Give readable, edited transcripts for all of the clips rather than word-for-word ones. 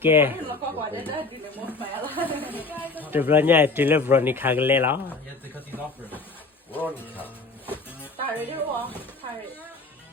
Kê Từ bữa nhảy từ lớp rồi đi khang lê đó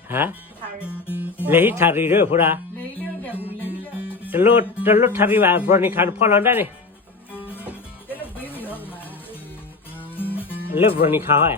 Hả? Lấy thà đi rồi phụ ra Từ lúc thà đi vào rồi đi khang phó lần đó đi Lớp rồi đi khao à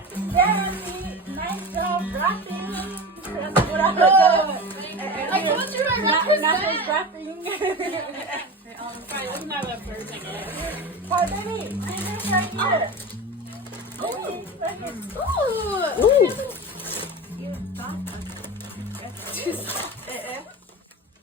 I told you I represent.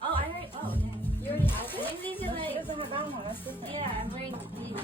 Oh, I already. Oh, yeah. You already have it. These are like. Yeah, I'm wearing these.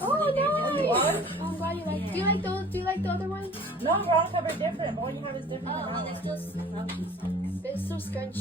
Oh, nice. I'm glad you like. Do you like those? Do you like the other ones? No, we're all covered different. All you have is different. Oh, well, they're still scrunchy. They're so scrunch. Do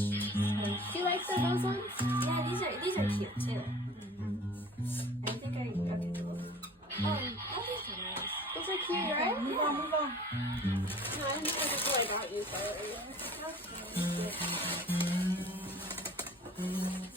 you like those ones? Yeah, these are cute too. I think I okay, cool. Oh, these are nice. Those are cute, right? Move on, move on. No, I think that's what I got you.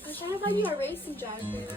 I was trying to buy you a racing jacket.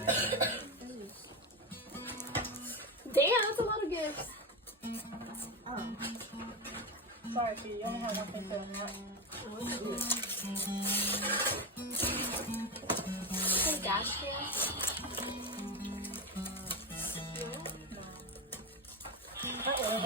Damn, that's a lot of gifts. Oh. Sorry, Pete, you only have one thing for them. Some dash cams.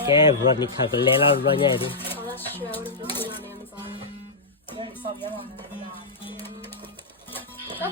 Kê rồi đi khang lê đó rồi nhảy đi Oh, that's true. I would have just been on Amazon. You already saw the other one.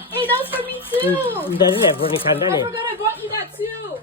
Hey, that's for me too. Đấy là rồi đi khang đó I này forgot I bought you that too.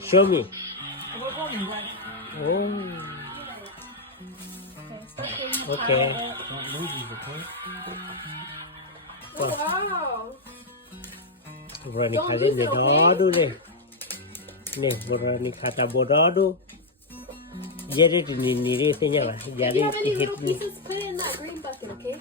Show me Oh Okay Oh, wow. Rồi đi khang đến đó đu này Nè, rồi đi khang ta bồ đó đu Giờ đi đi thế nhá Giờ If đi you have any hết little pieces, put it in that green bucket, okay?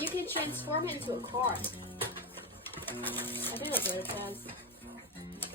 You can transform it into a car. I think that's what it says.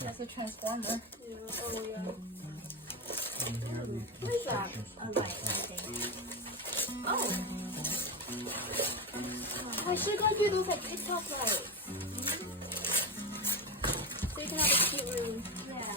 That's a transformer. Yeah. Oh yeah. What is that? A light thing. Oh. I should have got you those like TikTok lights. So you can have a cute room. Yeah.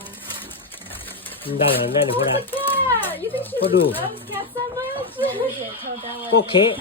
Đâu là đây này Oh, phụ it's ra a cat! You think she Có đủ. loves cats so much? Okay, so Bella. Có khế It's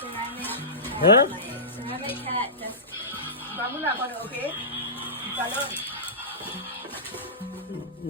ceramic. Hả? Ceramic cat. Just. Bà muốn nào con được, ok? Bà lên.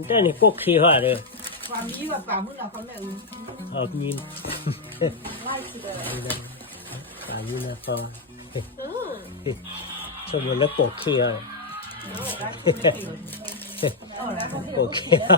Đây này có khế hả rồi Bà Mỹ và bà muốn nào con được. Hợp nhìn Like today. Bà nhìn là có Oh. Cho mình nó có khế hả Có khế hả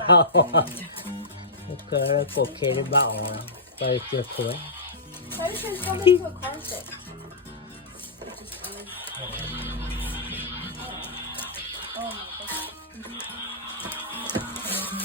Có khế nó bảo Bài chưa khối Try to transform it into a car set.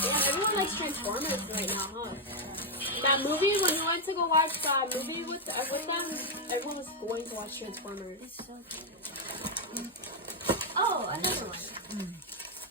Yeah, everyone likes Transformers right now, huh? That movie, when we went to go watch that movie with them, everyone was going to watch Transformers. Oh, another one.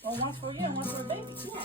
Well, one for you and one for baby. Yeah.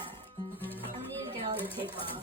I need to get all the tape off.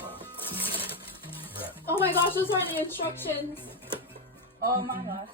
Oh my gosh, those are the instructions. Oh my god.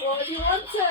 Well, if you want to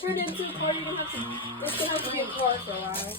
turn it into a car, you're gonna have to. It's gonna have to be a car for a while.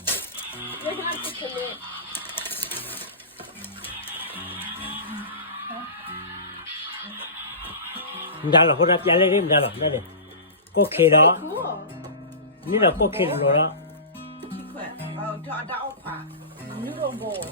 You're gonna have to commit. Đã là có đáp giá lên đến đã là đây này Có khế đó Cool. Như là có khế rồi đó Đau khỏa. Noodle bowl.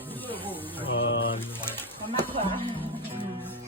Nó mắc khỏa.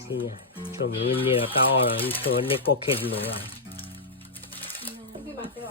Xin nhỉ Chỗ mình như là cao rồi Chỗ này có khế rồi à Be my girl.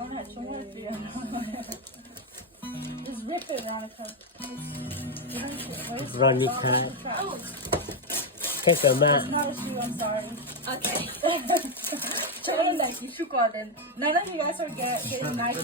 Oh, that's so much beer. Just rip it, Veronica. Veronica Cái kiểu mà It's not with you, I'm sorry. Okay. 저는 Nike shoe None of you guys are getting Nike.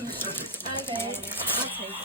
Okay. I'll take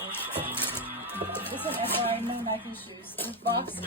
this. Listen, FYI, no Nike shoes. These boxes.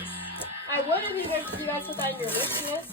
I would if you guys put that in your wish list.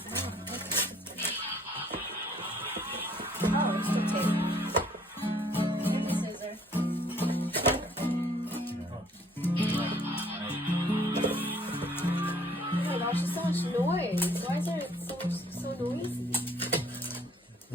Oh, it's the tape. Here's the scissor. Oh my gosh, there's so much noise. Why is there so noisy?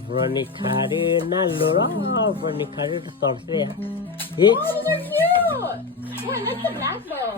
Veronica ဒီနာလိုတော့ Veronica ဒီတော့တယ်ဟေး Oh, those are cute! Wait, that's the black though.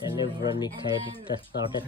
တယ် Veronica ဒီတော့တဲ့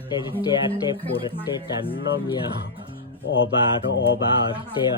တဲ့ပိုတဲ့တန်နော်မြောအော်ဘာတဲ့အော်ဘာတဲ့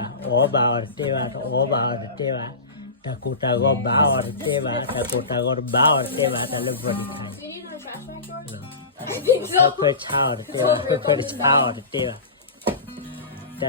တကူတာကဘာတဲ့တကူတာကဘာတဲ့တယ် Veronica Do you need another trash bag, George? No. I think so. ဖက်ချောင်းတဲ့ဖက်ချောင်းတဲ့တယ်က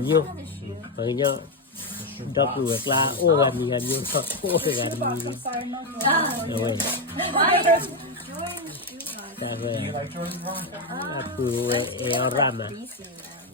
မျိုးဘယ်ညတော့ကူကလာအိုးကမီကမျိုးတော့အိုးကမီ I'm sorry, no. ဝဲ Why is Jordan shoe box? တာပဲ You like Jordan Brown? အပူအေရမ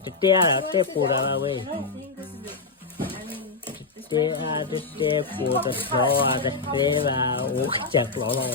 Decent now. တဲ့ပူတာဝဲ I think this is I mean, this တဲ့ပူတော့တဲ့ပါအိုးချက်လောလော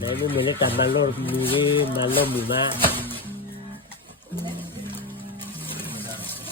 နိုင်မလဲတမလို့မီမလို့မီမ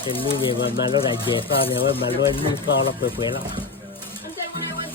เป็นมือเนี่ยมาแล้วได้เยอะก็เนี่ยว่ามาล้วนมือก็เราเปื่อยๆแล้ว I'm saying when I went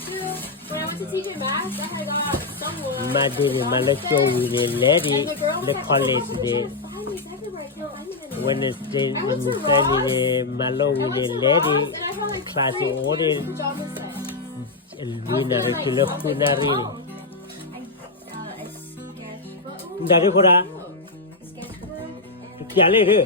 to TJ Maxx, I had got someone. มาดูเนี่ยมาแล้วโจวีเนี่ยเลดี้เลคอลเลจเนี่ย Find these everywhere. I can't find them anymore. วันนี้มันใช้เนี่ยมาแล้ววีเนี่ยเลดี้ And I found like คลาสโอเดน pajama set. วีนาร์คือเลือกคูนารี I sketch ได้ด้วยคนละ sketch อย่าเลยด้วย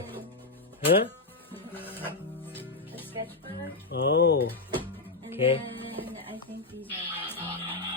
ฮะ a sketch burner. โอ้ And Okay. then I think these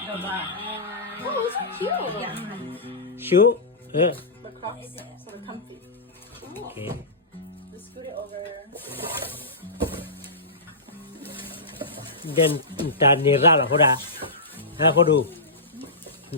The back. Oh, those are cute. yeah. ชูเออ The crocs. So they're comfy. โอเค Just scoot it over. เดินตาเนี่ยร่าหรอคนละฮะคนดู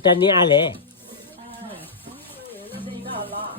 ตาเนี่ยอะไร Then you got a lot.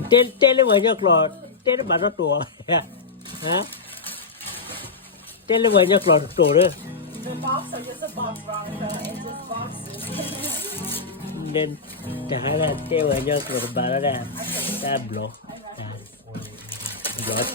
Yeah. เต้นเลยวันนี้กลอดเต้นบ้านตัวฮะเต้นเลยวันนี้กลอดตัวเลย The box are just a box, Veronica. It's just boxes. เดินจะหาอะไรเต้นวันนี้กลอดบ้านแล้วได้บล็อก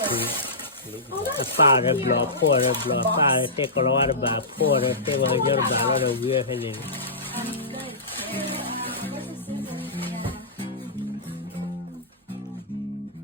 คือป้าเลยบล็อกพ่อเลยบล็อกป้าเลยเต้กลอดบ้าพ่อเลยเต้วันนี้บ้านแล้วเราเวียแค่นี้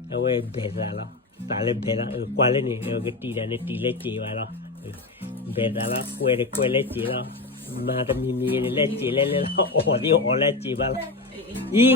เอาไว้เบสแล้วตาเลยเบสแล้วกว่าเลยนี่ก็ตีได้เนี่ยตีเลยจีไว้แล้วเบสแล้วกวยเลยจีแล้วมาแต่มีเนี่ยเลยจีเลยแล้วโอ้ที่โอ้เลยจีบ้าแล้วอี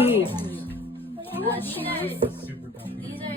Shoes. Super comfy. These are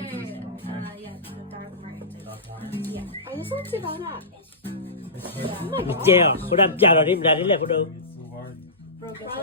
yeah, the dark martins. Yeah. I just want to buy that. มีเจ้าคนดับจ่าเราที่มันได้เลยคนดู It's so hard.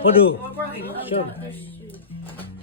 คนดู Oh, ชู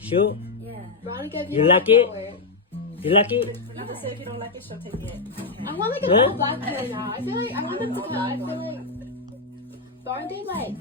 ชู Yeah. Veronica, if You don't like it? go wear it. ยูลักกี้ Never say if you don't like it, she'll take it. I want like an Huh? all black pair now. I feel like I want them to come. I feel like. Aren't they like?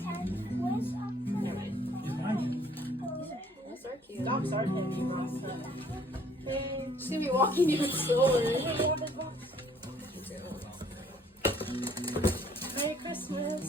Never mind. Those are cute. Dogs are heavy, Veronica. Hey, she's gonna be walking even slower. Merry Christmas.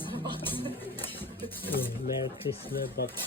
แมรี่คริสต์มาสบ็อกซ์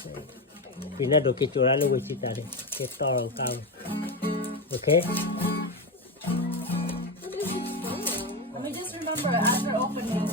ปีหน้าดูกิจวัตรลูกชิตาเลยเก็บต่อเราเก่าโอเค Let me just remember, after opening,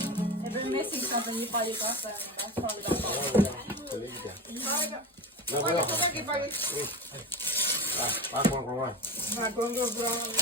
if you're missing something, you thought you got them. That's probably not You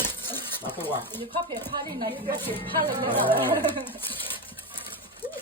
copy a party night, you got your palette. I'm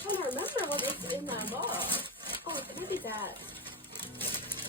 trying to remember what was in that box. Oh, it could be that.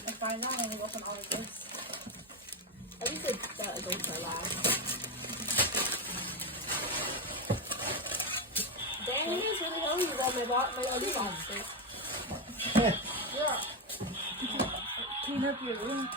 And find out when we open all of this. At least it got a gold for last. Dang, you guys really hungry about my other boxes. Clean up your room.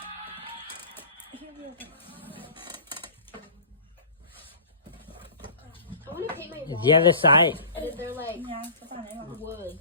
I want to paint my walls. the other side And they're like Yeah, that's fine. wood.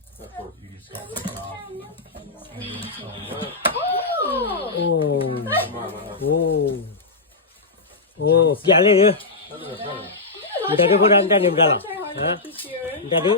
โอ้โอ้โอ้อย่าเลยเนี่ยมันได้ดูคนนั้นได้หนึ่งกันหรอฮะ This year. ได้ดู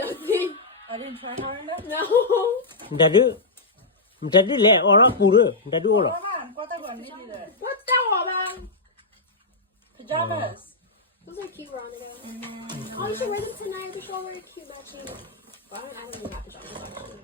Nothing. I didn't try her in that. No. ဒါဒူဒါဒူလေအော်ရပူရဒါဒူအော် Come on, what about me there? What's that all about? Pajamas. Those are cute, Veronica. Oh, you should wear them tonight. We should all wear cute matching. Well, I don't even have pajamas actually.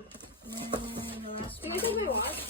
Do you think we watch?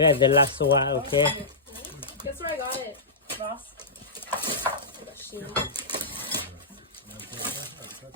yeah the last one okay Guess where I got it? Ross. I got Shein.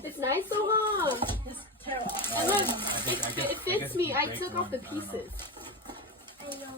It's nice though, huh? It's terrible. And look, it fits me. I took off the pieces. I know.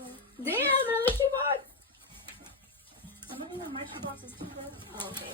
Damn, another shoebox. I'm looking at my shoebox is too good. Oh, okay.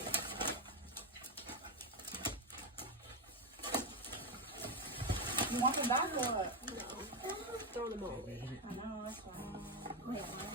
You want them back or what? No. Throw them away. I know, that's fine.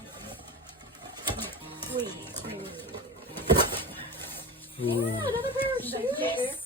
Another pair of shoes.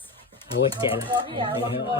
အဝတ်ကျလာ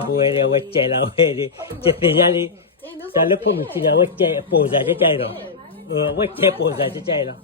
အဝတ်ရဝတ်ကျလာဝဲဒီကျတင်ရလေး Dang, those ဒါ are လည်းဖို့မ big. ချင်ဝတ်ကျပေါ်စားကြကြတော့ဝတ်ကျပေါ်စားကြကြတော့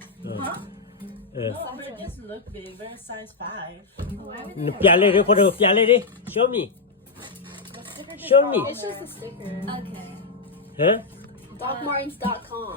No, they just look big. They're size 5. ပြလေရဖို့ပြလေရ show me show me It's just a sticker. Okay. ဟမ် DocMartens.com.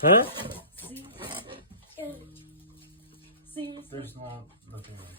ဟမ် Seriously? There's nothing like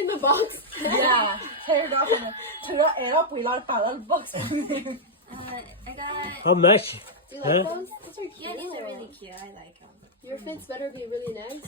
In the box. Yeah. Tear it off and tear it up. We lot of box. I got. how much Do you like those? Those are cute. Yeah, these are really cute. I like them. Your fits better be really nice.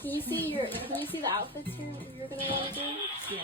Can you see the outfits you're gonna want to do? Yeah.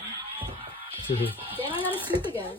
Damn, I gotta swoop again.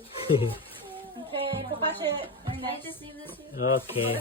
Okay, Papache. Can I just leave this here? okay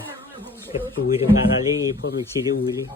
တူဝီရငါလေးဖို့မချီရဦးလေး